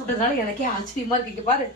சொல்றதுனால எனக்கே ஆச்சரியமா இருக்கு. இங்க பாரு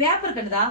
பேப்பர் கண்ணுதா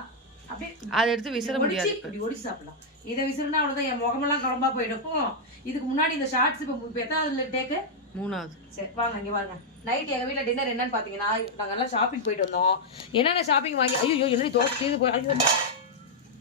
அப்படியே அதை எடுத்து விசிற முடியாது. இப்படி ஒடிச்சு சாப்பிடலாம். இதை விசிறுனா அவ்வளவுதான், என் முகமெல்லாம் குழம்பா போயிடும். இதுக்கு முன்னாடி இந்த ஷார்ட்ஸ் இப்ப எத்தனாவதுல டேக்கு? 3வது. சரி வாங்க இங்க பாருங்க. நைட் எங்க வீட்டுல டின்னர் என்னன்னு பாத்தீங்கன்னா, நாங்க எல்லாம் ஷாப்பிங் போயிட்டு வந்தோம். என்னென்ன ஷாப்பிங் வாங்கி ஐயோ எழுதி தோசை தீர்ந்து போய் ஐயோ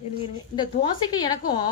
இருங்க. இந்த தோசைக்கு எனக்கும்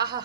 ஆஹா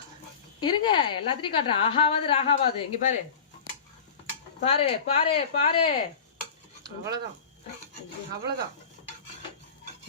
இருங்க எல்லாத்தையும் காட்டுறேன். ஆஹாவாது ராகாவாது. இங்க பாரு பாரு பாரு பாரு. அவ்வளவுதான் அவ்வளவுதான்.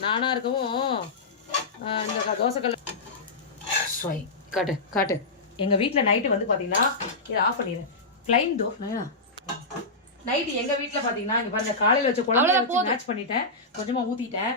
நானா இருக்கவும் இந்த தோசை கல் காட்டு காட்டு. எங்க வீட்டுல நைட்டு வந்து பாத்தீங்கன்னா இதை ஆஃப் பண்ணிடுறேன். பிளைன் நைட்டு எங்க வீட்டுல பாத்தீங்கன்னா இங்க பாருங்க, காலையில வச்ச குழம்பு மேட்ச் பண்ணிட்டேன், கொஞ்சமா ஊத்திட்டேன்.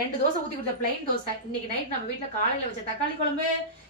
2 தோசை ஊத்தி கொடுத்த பிளைன் தோசை. இன்னைக்கு நைட் நம்ம வீட்டுல காலையில வச்ச தக்காளி குழம்பு,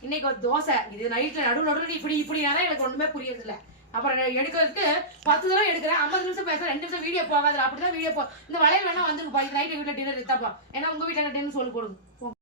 இன்னைக்கு ஒரு தோசை. இது நைட்ல நடுவில் இப்படி எனக்கு ஒண்ணுமே புரியுது இல்ல. அப்புறம் எடுக்கிறதுக்கு 10 தடவை எடுக்கிறேன், 50 நிமிஷம் பேசுறேன், 2 நிமிஷம் வீடியோ போகாது. அப்படிதான் வீடியோ இந்த வளையல் வேணா வந்துருப்பா. இது நைட் வீட்டுல டின்னர் எடுத்தாப்பா. ஏன்னா உங்க வீட்டுல டின்னர் சொல்லி போடுங்க.